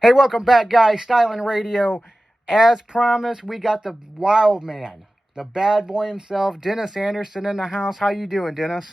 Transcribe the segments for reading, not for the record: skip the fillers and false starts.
Hey, welcome back, guys. Styling Radio. As promised, we got the wild man, the bad boy himself, Dennis Anderson, in the house. How you doing, Dennis?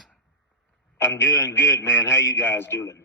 I'm doing good, man. How you guys doing?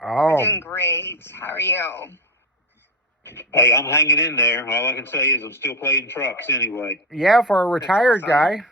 We're Oh, doing great. How are you? Hey, I'm hanging in there. All I can say is I'm still playing trucks anyway. yeah, for a retired awesome. guy.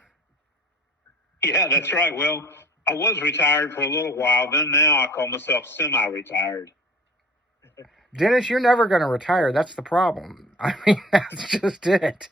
Yeah, that's right. Well, I was retired for a little while. Then now I call myself semi-retired. Dennis, you're never going to retire. That's the problem. I mean, that's just it.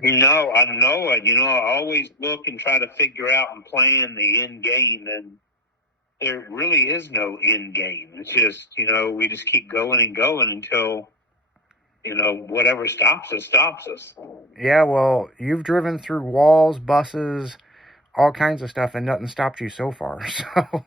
No, I know it. I always look and try to figure out and plan the end game, and there really is no end game. It's just, we just keep going and going until, whatever stops us, stops us. Yeah, well, you've driven through walls, buses, all kinds of stuff, and nothing stopped you so far. So,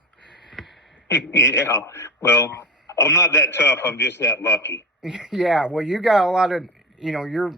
Yeah. Well, I'm not that tough. I'm just that lucky. yeah, well, you got a lot of, you're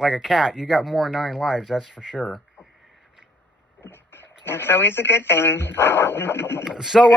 like a cat. You got more than 9 lives, that's for sure. That's always a good thing. So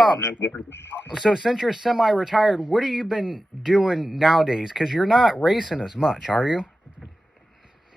since you're semi-retired, what have you been doing nowadays? Because you're not racing as much, are you?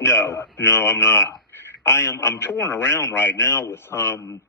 No, I'm not. I'm touring around right now with the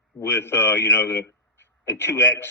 2X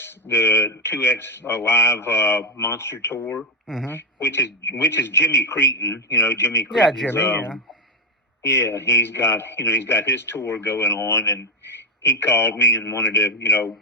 Live Monster Tour, Mm-hmm. which is Jimmy Cretin. Jimmy Cretin. Yeah, Jimmy. Yeah, he's got his tour going on, and he called me and wanted to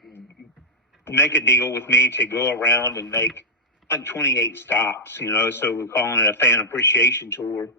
make a deal with me to go around and make like 28 stops. So we're calling it a fan appreciation tour.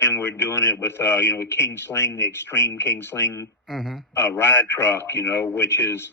And we're doing it with, with King Sling, the Extreme King Sling ride truck, which is,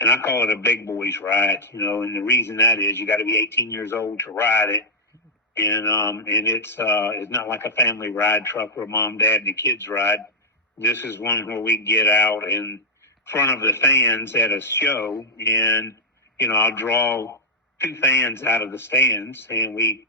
and I call it a big boys ride, and the reason that is you got to be 18 years old to ride it. And it's not like a family ride truck where mom, dad, and the kids ride. This is one where we get out in front of the fans at a show, and, I'll draw 2 fans out of the stands, and we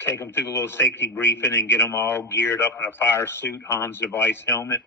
take them through a little safety briefing and get them all geared up in a fire suit, Hans Device helmet.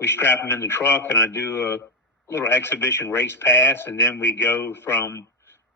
We strap them in the truck, and I do a little exhibition race pass, and then we go from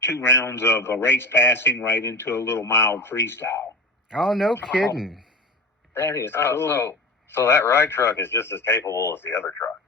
2 rounds of a race passing right into a little mild freestyle. Oh, no kidding. That is cool. So that ride truck is just as capable as the other truck.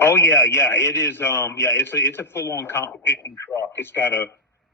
Oh yeah, it is. It's a full-on competition truck. It's got a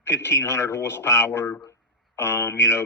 1,500 horsepower.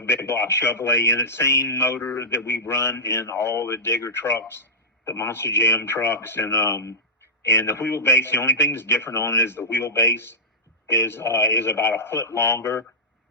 Big block Chevrolet in it. Same motor that we run in all the digger trucks, the Monster Jam trucks, and the wheelbase. The only thing that's different on it is the wheelbase is about a foot longer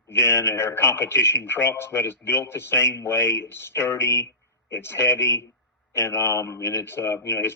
than our competition trucks, but it's built the same way. It's sturdy, it's heavy, and it's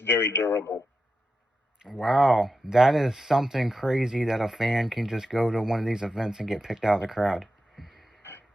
very durable. Wow, that is something crazy that a fan can just go to one of these events and get picked out of the crowd.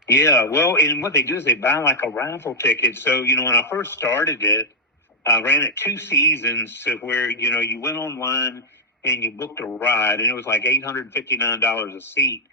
Yeah, well, and what they do is they buy like a raffle ticket. So, when I first started it, I ran it 2 seasons to where, you went online and you booked a ride, and it was like $859 a seat.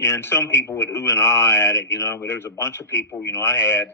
And some people would ooh and ah at it, but there was a bunch of people, I had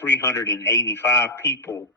385 people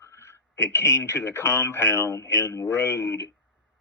that came to the compound and rode.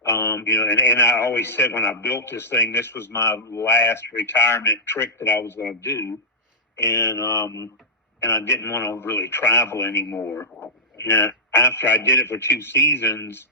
And I always said when I built this thing, this was my last retirement trick that I was going to do. And I didn't want to really travel anymore. And after I did it for 2 seasons,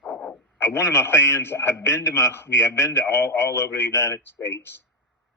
one of my fans, I've been to all over the United States,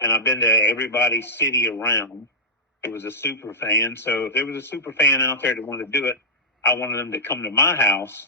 and I've been to everybody's city around. It was a super fan. So if there was a super fan out there that wanted to do it, I wanted them to come to my house,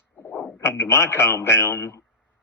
come to my compound,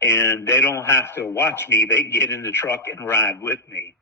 and they don't have to watch me. They get in the truck and ride with me.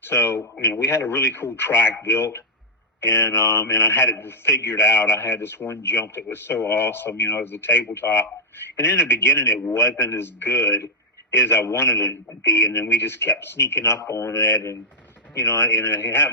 So, we had a really cool track built, and I had it figured out. I had this one jump that was so awesome, it was a tabletop. And in the beginning, it wasn't as good as I wanted it to be. And then we just kept sneaking up on it. And,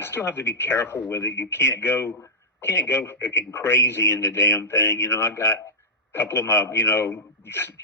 still have to be careful with it. You can't go freaking crazy in the damn thing. I got a couple of my,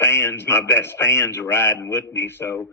fans, my best fans riding with me. So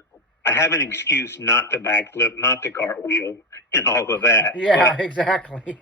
I have an excuse not to backflip, not to cartwheel, and all of that. Yeah, exactly.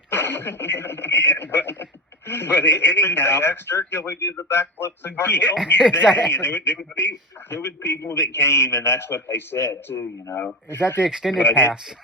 But anyhow, extra, can we do the backflips and cartwheels? Yeah, exactly. There was people that came, and that's what they said too. Is that the extended pass?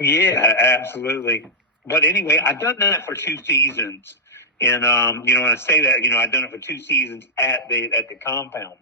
Yeah, absolutely. But anyway, I've done that for 2 seasons. And, when I say that, I've done it for 2 seasons at the compound.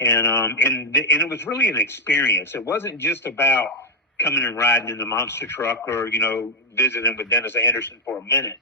And it was really an experience. It wasn't just about coming and riding in the monster truck or, visiting with Dennis Anderson for a minute.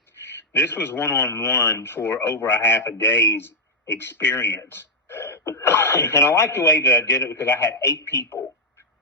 This was one-on-one for over a half a day's experience. And I like the way that I did it because I had 8 people.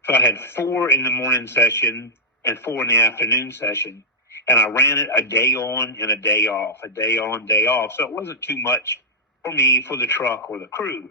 So I had 4 in the morning session and 4 in the afternoon session. And I ran it a day on and a day off, a day on, day off. So it wasn't too much for me, for the truck or the crew.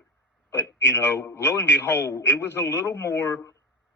But, lo and behold, it was a little more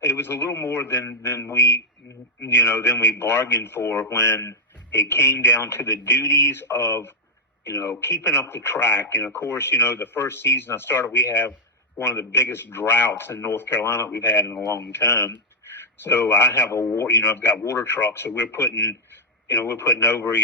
than we bargained for when it came down to the duties of, keeping up the track. And of course, the first season I started, we have one of the biggest droughts in North Carolina we've had in a long time. So I have I've got water trucks, so we're putting over,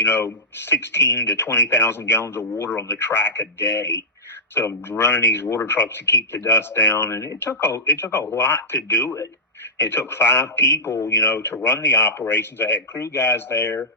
16 to 20,000 gallons of water on the track a day. So I'm running these water trucks to keep the dust down, and it took a lot to do it. It took 5 people, to run the operations. I had crew guys there,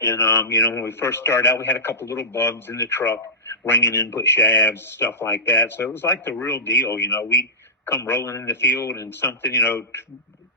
and when we first started out, we had a couple little bugs in the truck, ringing input shafts, stuff like that. So it was like the real deal. We come rolling in the field, and something,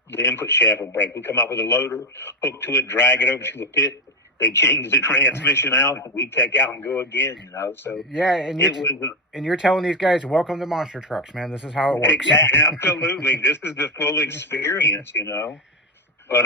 the input shaft will break. We come out with a loader, hook to it, drag it over to the pit. They change the transmission out, and we take out and go again, So yeah, and you're telling these guys, welcome to monster trucks, man. This is how it works. Yeah, absolutely. This is the full experience, But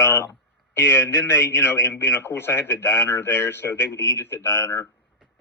yeah, and then they, and of course I had the diner there, so they would eat at the diner,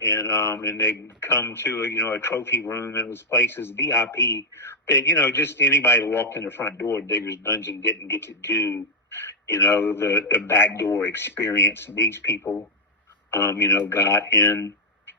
and they'd come to a trophy room, and it was places VIP that just anybody who walked in the front door of Digger's Dungeon didn't get to do. The backdoor experience these people, got in.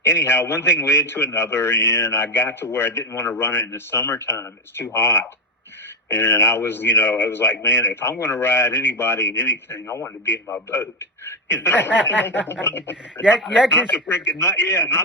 Anyhow, one thing led to another, and I got to where I didn't want to run it in the summertime. It's too hot. And I was like, man, if I'm going to ride anybody in anything, I want to be in my boat. Yeah, not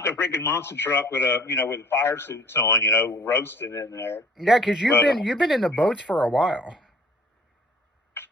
the freaking monster truck with with fire suits on, roasting in there. Yeah, because you've been in the boats for a while.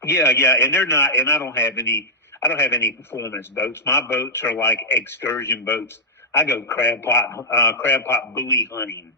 Yeah, and they're not, and I don't have any performance boats. My boats are like excursion boats. I go crab pot buoy hunting,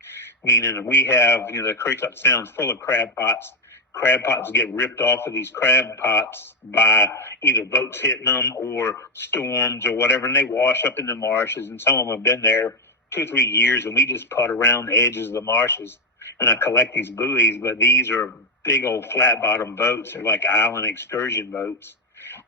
meaning we have, the creek up sounds full of crab pots. Crab pots get ripped off of these crab pots by either boats hitting them or storms or whatever, and they wash up in the marshes, and some of them have been there 2 or 3 years, and we just putt around the edges of the marshes, and I collect these buoys, but these are big old flat bottom boats. They're like island excursion boats,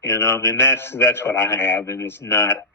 and that's what I have. And it's not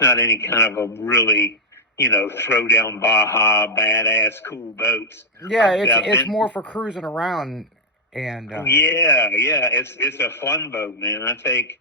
any kind of a really throw down Baja badass cool boats. Yeah, it's more for cruising around. And it's a fun boat, man. I take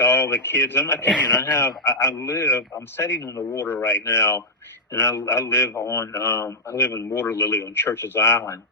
all the kids. I'm not kidding. I'm sitting on the water right now, and I live in Water Lily on Church's Island.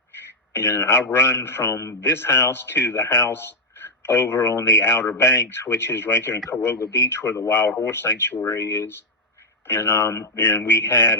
And I run from this house to the house over on the Outer Banks, which is right there in Caroga Beach where the Wild Horse Sanctuary is. And we had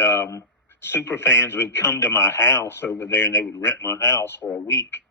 super fans would come to my house over there, and they would rent my house for a week.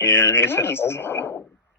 And it's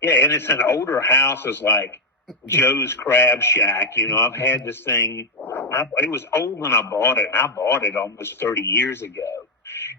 it's an older house. It's like Joe's Crab Shack. I've had this thing. It was old when I bought it, and I bought it almost 30 years ago.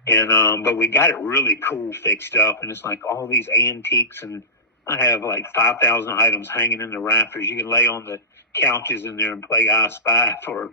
And but we got it really cool fixed up, and it's like all these antiques, and I have like 5,000 items hanging in the rafters. You can lay on the couches in there and play I Spy for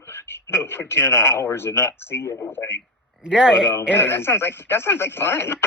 10 hours and not see anything. Yeah, that sounds like fun.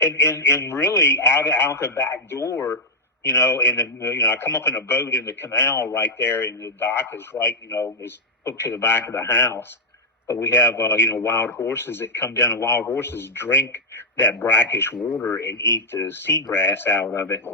and really out the back door, I come up in a boat in the canal right there, and the dock is right, is hooked to the back of the house. But we have, wild horses that come down, and wild horses drink that brackish water and eat the seagrass out of it.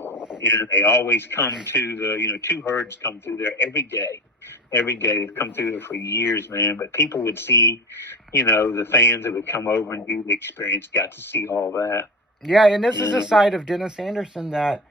They always come to 2 herds come through there every day. They've come through there for years, man. But people would see, the fans that would come over and do the experience got to see all that. Yeah, and this is a side of Dennis Anderson that's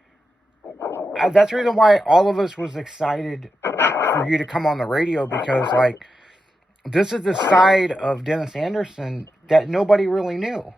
the reason why all of us was excited for you to come on the radio, because, like, this is the side of Dennis Anderson that nobody really knew,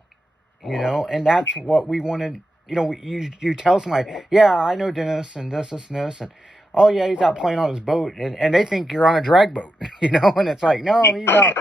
and that's what we wanted, you tell somebody, yeah, I know Dennis and this, and this, and oh yeah, he's out playing on his boat, and they think you're on a drag boat, and it's like, no, he's out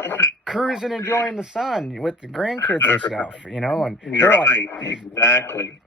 cruising, enjoying the sun with the grandkids and stuff, and they're Right, exactly.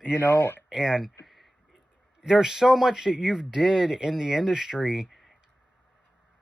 and there's so much that you've did in the industry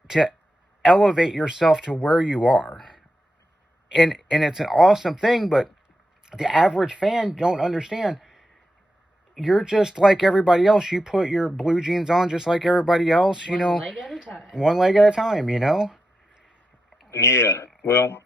to elevate yourself to where you are. And it's an awesome thing, but the average fan don't understand. You're just like everybody else. You put your blue jeans on just like everybody else, One leg at a time. One leg at a time, Yeah, well,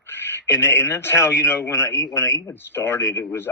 and that's how when I even started, it was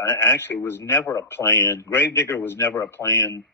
was never a plan. Gravedigger was never a plan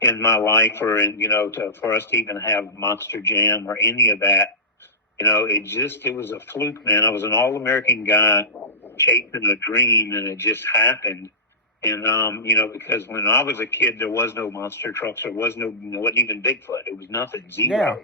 in my life, or for us to even have Monster Jam or any of that. It was a fluke, man. I was an all-American guy chasing a dream, and it just happened. And because when I was a kid, there was no monster trucks, there was wasn't even Bigfoot. It was nothing, zero.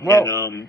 Yeah. Well,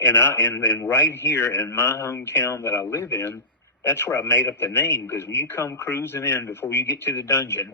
and right here in my hometown that I live in, that's where I made up the name, because when you come cruising in before you get to the dungeon,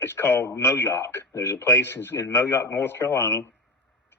it's called Moyock. There's a place in Moyock, North Carolina.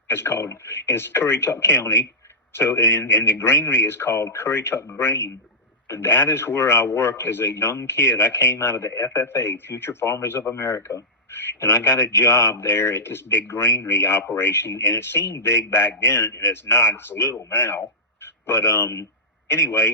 It's Currituck County. So, and the granary is called Currituck Grain. And that is where I worked as a young kid. I came out of the FFA, Future Farmers of America, and I got a job there at this big granary operation. And it seemed big back then, and it's not. It's little now. But anyway,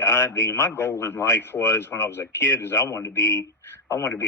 my goal in life was, when I was a kid, is I wanted to be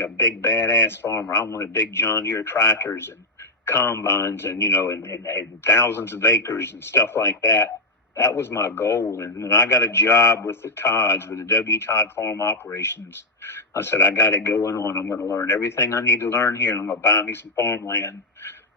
a big badass farmer. I wanted big John Deere tractors and combines, and and thousands of acres and stuff like that. That was my goal. And when I got a job with the Todds, with the W. Todd Farm Operations, I said, I got it going on. I'm going to learn everything I need to learn here, and I'm going to buy me some farmland.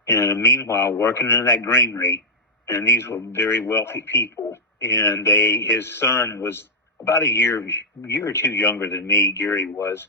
And meanwhile, working in that granary, and these were very wealthy people. And his son was about a year or two younger than me, Gary was.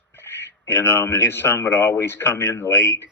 And his son would always come in late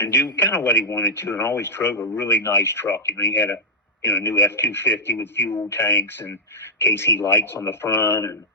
and do kind of what he wanted to, and always drove a really nice truck. He had a new F-250 with fuel tanks and KC lights on the front, and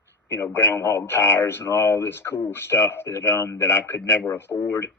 groundhog tires and all this cool stuff that I could never afford.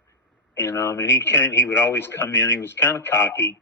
And he would always come in. He was kind of cocky,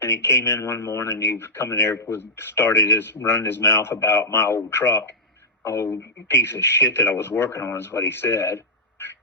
and he came in one morning. He was coming there, started running his mouth about my old truck, old piece of shit that I was working on, is what he said,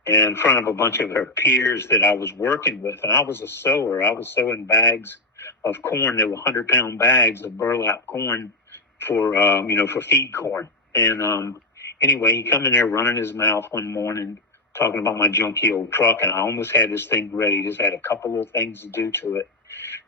in front of a bunch of her peers that I was working with. And I was a sower. I was sowing bags of corn. There were 100-pound bags of burlap corn for feed corn. And anyway, he come in there running his mouth one morning, talking about my junky old truck, and I almost had this thing ready. Just had a couple little things to do to it.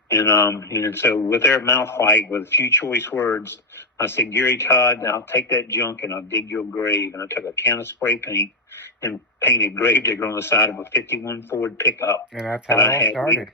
And so with their mouth fight, with a few choice words, I said, Gary Todd, I'll take that junk and I'll dig your grave. And I took a can of spray paint and painted Gravedigger on the side of a 51 Ford pickup. And that's how it all started.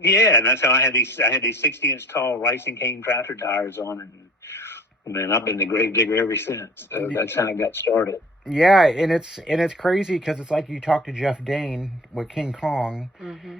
Yeah, and that's how I had these 60-inch tall ricing cane tractor tires on, and man, I've been the Gravedigger ever since. So that's how I got started. Yeah, and it's crazy, because it's like you talk to Jeff Dane with King Kong. Mm-hmm.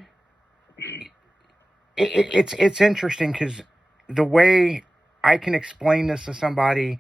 It's interesting, because the way I can explain this to somebody,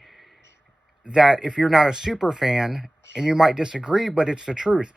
that if you're not a super fan, and you might disagree, but it's the truth.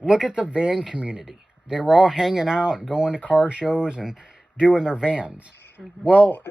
Look at the van community. They were all hanging out and going to car shows and doing their vans. Mm-hmm. Well,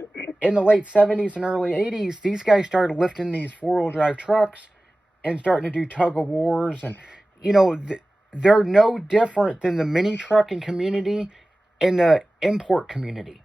in the late 70s and early 80s, these guys started lifting these four-wheel drive trucks and starting to do tug of wars. And, they're no different than the mini trucking community and the import community.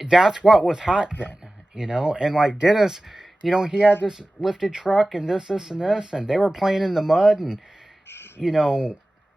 That's what was hot then, And like Dennis, he had this lifted truck and this, and this, and they were playing in the mud. And,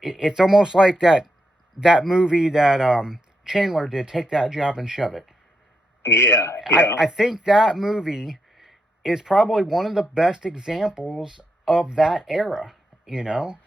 it's almost like that movie that Chandler did, Take That Job and Shove It. Yeah. I think that movie is probably one of the best examples of that era, Well,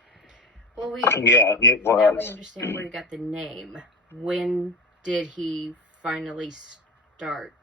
it was. Now we understand where he got the name. When did he finally start?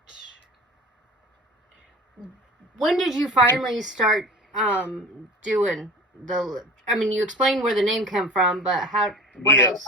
When did you finally start doing the... I mean, you explained where the name came from, but what else?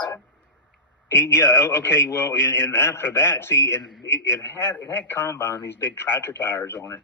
Yeah, okay, well, and after that, see, and it had combine, these big tractor tires on it.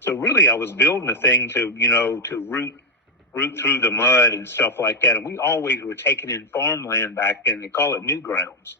So really, I was building a thing to root root through the mud and stuff like that. And we always were taking in farmland back then. They call it new grounds.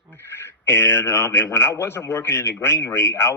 And when I wasn't working in the granary, I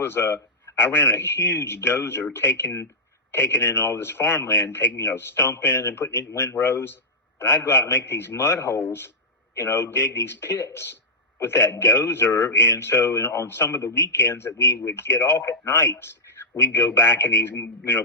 ran a huge dozer taking in all this farmland, stumping and putting it in windrows. And I'd go out and make these mud holes, dig these pits with that dozer. And so on some of the weekends that we would get off at nights, we'd go back in these,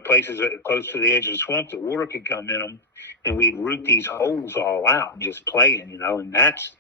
places close to the edge of the swamp that water could come in them. And we'd root these holes all out and just playing, and that's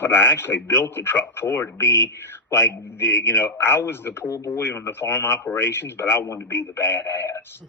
what I actually built the truck for, to be like I was the pool boy on the farm operations, but I wanted to be the badass.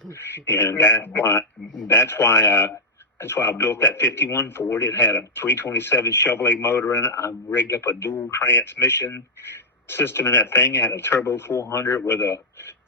And that's why I built that 51 Ford. It had a 327 Chevrolet motor in it. I rigged up a dual transmission system in that thing. It had a turbo 400 with a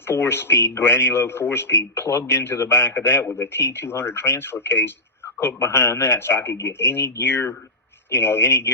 4-speed, Granny-Low 4-speed plugged into the back of that with a T200 transfer case hooked behind that, so I could get any gear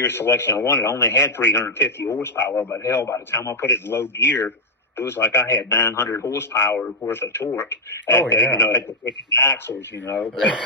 selection I wanted. I only had 350 horsepower, but hell, by the time I put it in low gear, it was like I had 900 horsepower worth of torque at the axles, But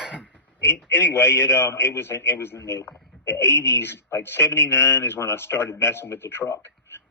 anyway, it was in the 80s, like 79 is when I started messing with the truck.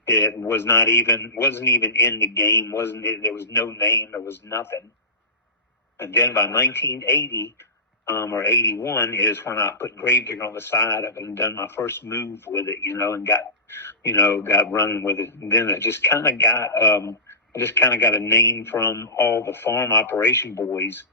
It wasn't even in the game. There was no name. There was nothing. And then by 1980 or 81 is when I put Gravedigger on the side of it and done my first move with it, and got running with it. And then I just kind of got a name from all the farm operation boys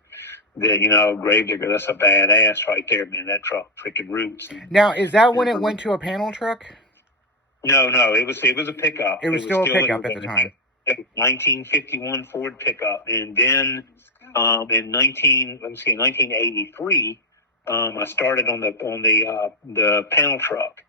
that, Gravedigger, that's a badass right there, man. That truck freaking roots. Now, is that when it went to a panel truck? No, it was a pickup. It was still a pickup at the time. 1951 Ford pickup, and then in 1983, I started on the panel truck,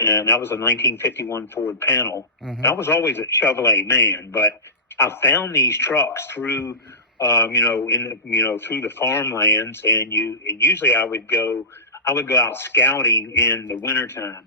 and that was a 1951 Ford panel. Mm-hmm. I was always a Chevrolet man, but I found these trucks through through the farmlands, and usually I would go out scouting in the wintertime.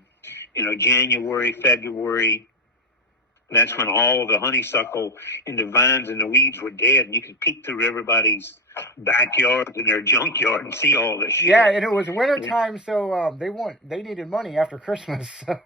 January, February. That's when all of the honeysuckle and the vines and the weeds were dead, and you could peek through everybody's backyards and their junkyard and see all this shit. Yeah, and it was wintertime, so they needed money after Christmas. So.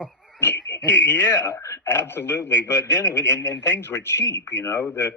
Yeah, absolutely. But then and things were cheap. The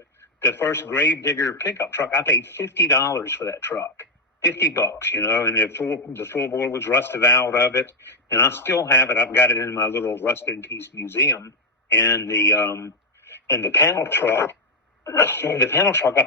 first Gravedigger pickup truck, I paid $50 for that truck. $50, and the floorboard was rusted out of it, and I still have it. I've got it in my little rust in peace museum. And the panel truck, I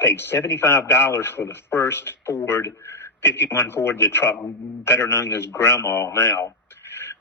paid $75 for the first Ford, 51 Ford, the truck better known as Grandma now.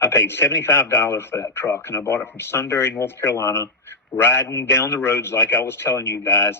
I paid $75 for that truck, and I bought it from Sunbury, North Carolina, riding down the roads like I was telling you guys,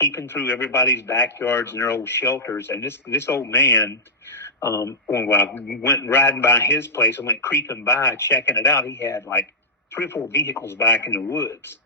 peeping through everybody's backyards and their old shelters. And this old man, when I went riding by his place, I went creeping by, checking it out. He had like 3 or 4 vehicles back in the woods.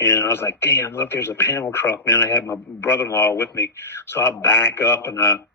And I was like, damn, look, there's a panel truck, man. I had my brother-in-law with me. So I back up and I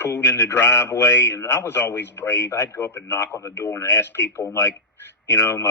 pulled in the driveway, and I was always brave. I'd go up and knock on the door and ask people, and my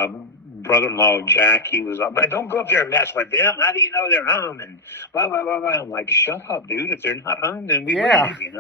brother-in-law, Jack, he was like, but don't go up there and mess with them. How do you know they're home? And blah, blah, blah, blah. I'm like, shut up, dude. If they're not home, then we leave, Yeah, you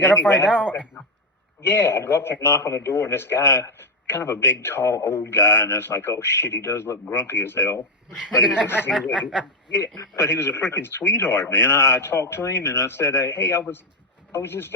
got to find out. Yeah, I'd go up there and knock on the door, and this guy, kind of a big, tall, old guy, and I was like, oh, shit, he does look grumpy as hell. But he was a freaking sweetheart, man. I talked to him, and I said, hey, I was just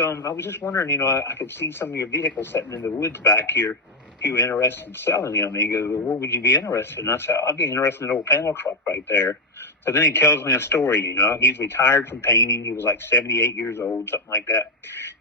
wondering, I could see some of your vehicles sitting in the woods back here. If you were interested in selling them. And he goes, well, what would you be interested in? I said, I'd be interested in an old panel truck right there. So then he tells me a story, He's retired from painting. He was like 78 years old, something like that.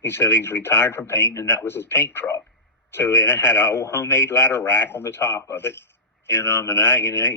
He said he's retired from painting, and that was his paint truck. So and it had an old homemade ladder rack on the top of it. And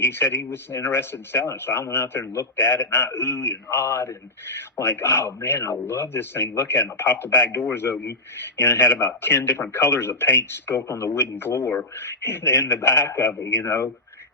he said he was interested in selling it. So I went out there and looked at it, and I oohed and awed, and like, oh man, I love this thing. Look at it. And I popped the back doors open, and it had about 10 different colors of paint spilt on the wooden floor in the back of it,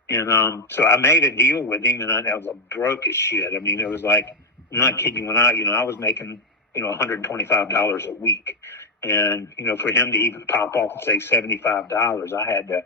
And so I made a deal with him, and I was broke as shit. I mean, it was like, I'm not kidding you, I was making, $125 a week. And, for him to even pop off and say $75, I had to,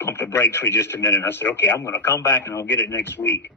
pump the brakes for just a minute. I said, okay, I'm going to come back and I'll get it next week.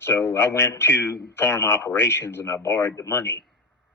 So I went to farm operations and I borrowed the money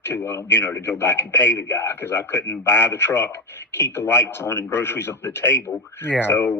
to to go back and pay the guy because I couldn't buy the truck, keep the lights on and groceries on the table. Yeah. So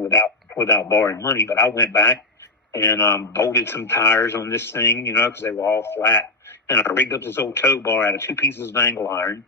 without borrowing money, but I went back and bolted some tires on this thing, because they were all flat. And I rigged up this old tow bar out of 2 pieces of angle iron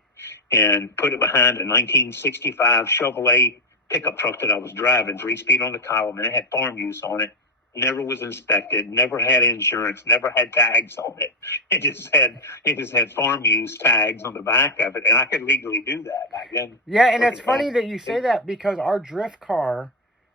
and put it behind a 1965 Chevrolet pickup truck that I was driving, 3-speed on the column, and it had farm use on it. Never was inspected, never had insurance, never had tags on it. It just had farm use tags on the back of it, and I could legally do that back then. Yeah, and it's funny that you say that because our drift car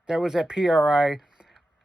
that was at PRI,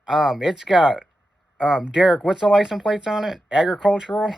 it's got Derek, what's the license plates on it? Agricultural?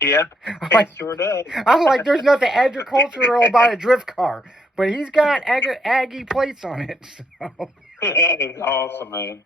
Yeah, Like, it sure does. I'm like, there's nothing agricultural about a drift car, but he's got Aggie plates on it. That is awesome, man.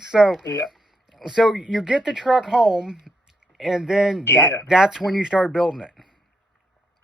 So, Yeah. so you get the truck home, and then that's when you start building it.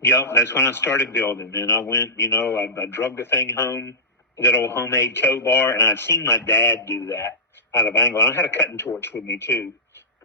Yep, that's when I started building. And I went, I drug the thing home, that old homemade tow bar, and I'd seen my dad do that out of angle. And I had a cutting torch with me, too,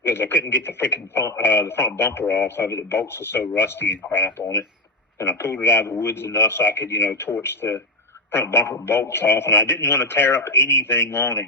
because I couldn't get the freaking the front bumper off of it. The bolts were so rusty and crap on it. And I pulled it out of the woods enough so I could, torch the front bumper bolts off. And I didn't want to tear up anything on it,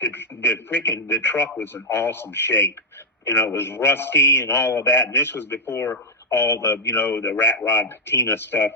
The truck was in awesome shape. It was rusty and all of that. And this was before all the, the rat rod patina stuff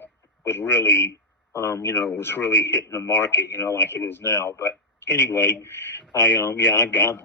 was really, was really hitting the market, like it is now. But anyway, I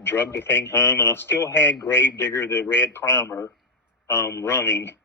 drugged the thing home, and I still had Gravedigger, the red primer, running.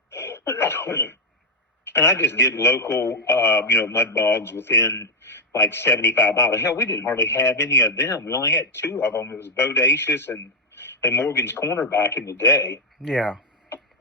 And I just did local, mud bogs within like 75 miles. Hell, we didn't hardly have any of them. We only had 2 of them. It was Bodacious and Morgan's Corner back in the day. Yeah.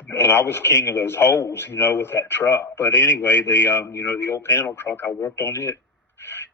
And I was king of those holes, with that truck. But anyway, the old panel truck, I worked on it,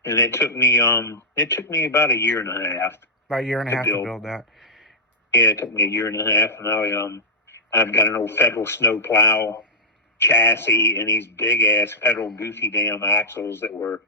and it took me about a year and a half. About a year and a half to build that. Yeah, it took me a year and a half, and I've got an old Federal snowplow chassis and these big ass Federal goofy damn axles that were,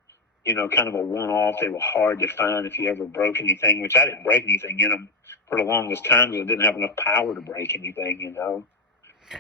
kind of a one-off. They were hard to find if you ever broke anything, which I didn't break anything in them for the longest time because I didn't have enough power to break anything,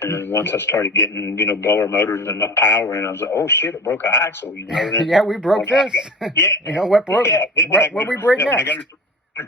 And then once I started getting, blower motors and enough power, and I was like, oh shit, it broke an axle, Then, yeah, we broke this. Yeah. What broke? Yeah. What we break next?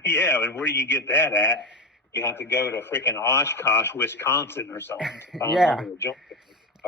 Yeah, and where do you get that at? You have to go to freaking Oshkosh, Wisconsin or something. Yeah.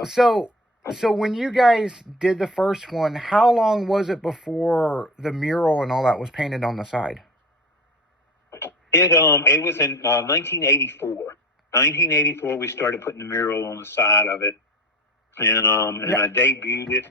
So when you guys did the first one, how long was it before the mural and all that was painted on the side? It was in 1984. 1984, we started putting the mural on the side of it, and I debuted it.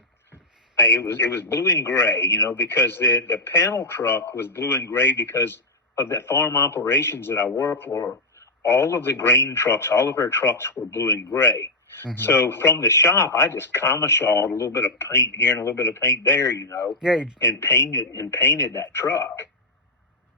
It was blue and gray, because the panel truck was blue and gray because of the farm operations that I work for. All of the grain trucks, all of our trucks were blue and gray. Mm-hmm. So from the shop, I just comma-shawled a little bit of paint here and a little bit of paint there, Yeah. and painted that truck.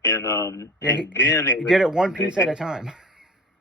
And and then you did it one piece at a time,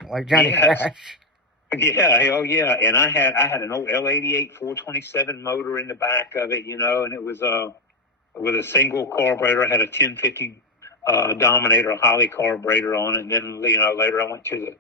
like Johnny Cash. Yeah, hell yeah. And I had an old L88 427 motor in the back of it, and it was with a single carburetor. I had a 1050 Dominator, a Holly carburetor on it. And then, later I went to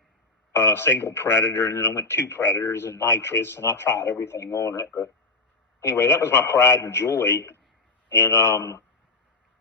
the single Predator, and then I went 2 Predators and nitrous, and I tried everything on it. But anyway, that was my pride and joy.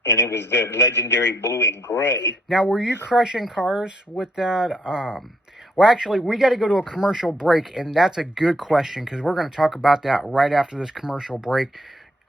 And it was the legendary blue and gray. Now, were you crushing cars with that? Well, actually, we got to go to a commercial break, and that's a good question because we're going to talk about that right after this commercial break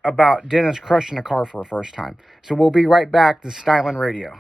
about Dennis crushing a car for the first time. So we'll be right back to Stylin' Radio.